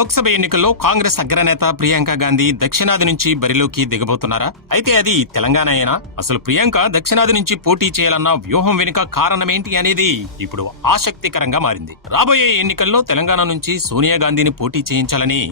లోక్సభ ఎన్నికల్లో కాంగ్రెస్ అగ్రనేత ప్రియాంక గాంధీ దక్షిణాది నుంచి బరిలోకి దిగబోతున్నారా? అయితే అది తెలంగాణయేనా? అసలు ప్రియాంక దక్షిణాది నుంచి పోటీ చేయాలన్న వ్యూహం వెనుక కారణమేంటి అనేది ఇప్పుడు ఆసక్తికరంగా మారింది. రాబోయే ఎన్నికల్లో తెలంగాణ నుంచి సోనియా గాంధీని పోటీ చేయించాలని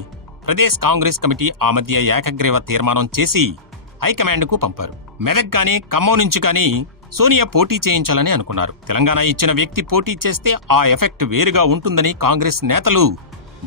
ప్రదేశ్ కాంగ్రెస్ కమిటీ ఆ మధ్య ఏకగ్రీవ తీర్మానం చేసి హైకమాండ్ కు పంపారు. మెదక్ గానీ ఖమ్మం నుంచి కానీ సోనియా పోటీ చేయించాలని అనుకున్నారు. తెలంగాణ ఇచ్చిన వ్యక్తి పోటీ చేస్తే ఆ ఎఫెక్ట్ వేరుగా ఉంటుందని కాంగ్రెస్ నేతలు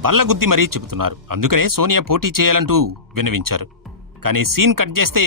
బల్లగుద్ది మరీ చెబుతున్నారు. అందుకనే సోనియా పోటీ చేయాలంటూ విన్నవించారు. కానీ సీన్ కట్ చేస్తే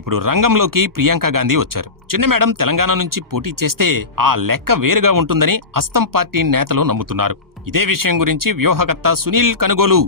ఇప్పుడు రంగంలోకి ప్రియాంక గాంధీ వచ్చారు. చిన్న మేడం తెలంగాణ నుంచి పోటీ చేస్తే ఆ లెక్క వేరుగా ఉంటుందని అస్తం పార్టీ నేతలు నమ్ముతున్నారు. ఇదే విషయం గురించి వ్యూహకర్త సునీల్ కనుగోలు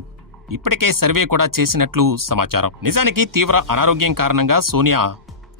ఇప్పటికే సర్వే కూడా చేసినట్లు సమాచారం. నిజానికి తీవ్ర అనారోగ్యం కారణంగా సోనియా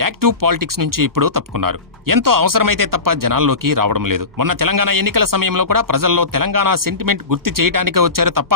యాక్టివ్ పాలిటిక్స్ నుంచి ఇప్పుడు తప్పుకున్నారు. ఎంతో అవసరమైతే తప్ప జనాల్లోకి రావడం లేదు. మొన్న తెలంగాణ ఎన్నికల సమయంలో కూడా ప్రజల్లో తెలంగాణ సెంటిమెంట్ గుర్తు చేయడానికి వచ్చారు తప్ప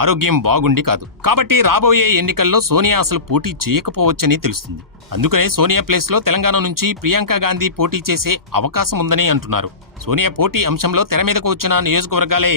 ఆరోగ్యం బాగుండి కాదు. కాబట్టి రాబోయే ఎన్నికల్లో సోనియా అసలు పోటీ చేయకపోవచ్చని తెలుస్తుంది. అందుకనే సోనియా ప్లేస్ లో తెలంగాణ నుంచి ప్రియాంక గాంధీ పోటీ చేసే అవకాశం ఉందని అంటున్నారు. సోనియా పోటీ అంశంలో తెర మీదకు వచ్చిన నియోజకవర్గాలే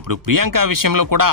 ఇప్పుడు ప్రియాంక విషయంలో కూడా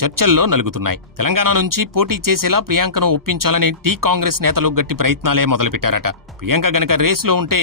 చర్చల్లో నలుగుతున్నాయి. తెలంగాణ నుంచి పోటీ చేసేలా ప్రియాంకను ఒప్పించాలని టీ కాంగ్రెస్ నేతలు గట్టి ప్రయత్నాలే మొదలుపెట్టారట. ప్రియాంక గనక రేసులో ఉంటే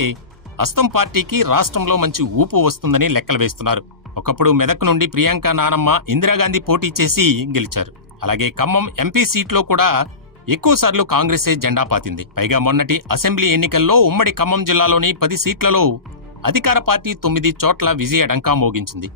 అస్తం పార్టీకి రాష్ట్రంలో మంచి ఊపు వస్తుందని లెక్కలు వేస్తున్నారు. ఒకప్పుడు మెదక్ నుండి ప్రియాంక నానమ్మ ఇందిరాగాంధీ పోటీ చేసి గెలిచారు. అలాగే ఖమ్మం ఎంపీ సీట్లో కూడా ఎక్కువ సార్లు కాంగ్రెసే జెండా పాతింది. పైగా మొన్నటి అసెంబ్లీ ఎన్నికల్లో ఉమ్మడి ఖమ్మం జిల్లాలోని 10 సీట్లలో అధికార పార్టీ 9 చోట్ల విజయ డంకా మోగించింది.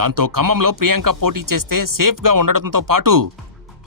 దాంతో ఖమ్మంలో ప్రియాంక పోటీ చేస్తే సేఫ్ గా ఉండడంతో పాటు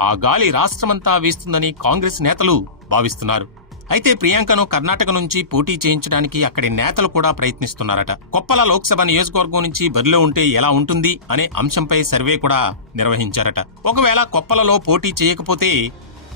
ఆ గాలి రాష్ట్రమంతా వీస్తుందని కాంగ్రెస్ నేతలు భావిస్తున్నారు. అయితే ప్రియాంకను కర్ణాటక నుంచి పోటీ చేయించడానికి అక్కడి నేతలు కూడా ప్రయత్నిస్తున్నారట. కొప్పల లోక్సభ నియోజకవర్గం నుంచి బరిలో ఉంటే ఎలా ఉంటుంది అనే అంశంపై సర్వే కూడా నిర్వహించారట. ఒకవేళ కొప్పలలో పోటీ చేయకపోతే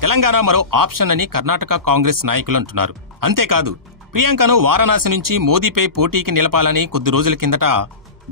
తెలంగాణ మరో ఆప్షన్ అని కర్ణాటక కాంగ్రెస్ నాయకులు అంటున్నారు. అంతేకాదు ప్రియాంకను వారణాసి నుంచి మోదీపై పోటీకి నిలపాలని కొద్ది రోజుల కిందట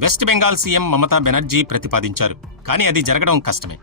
వెస్ట్ బెంగాల్ సీఎం మమతా బెనర్జీ ప్రతిపాదించారు. కానీ అది జరగడం కష్టమే.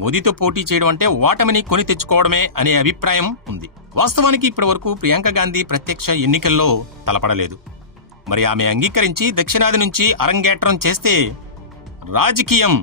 మోదీతో పోటీ చేయడం అంటే ఓటమిని కొని తెచ్చుకోవడమే అనే అభిప్రాయం ఉంది. వాస్తవానికి ఇప్పటి వరకు ప్రియాంక గాంధీ ప్రత్యక్ష ఎన్నికల్లో తలపడలేదు. మరి ఆమె అంగీకరించి దక్షిణాది నుంచి అరంగేట్రం చేస్తే రాజకీయం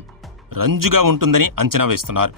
రంజుగా ఉంటుందని అంచనా వేస్తున్నారు.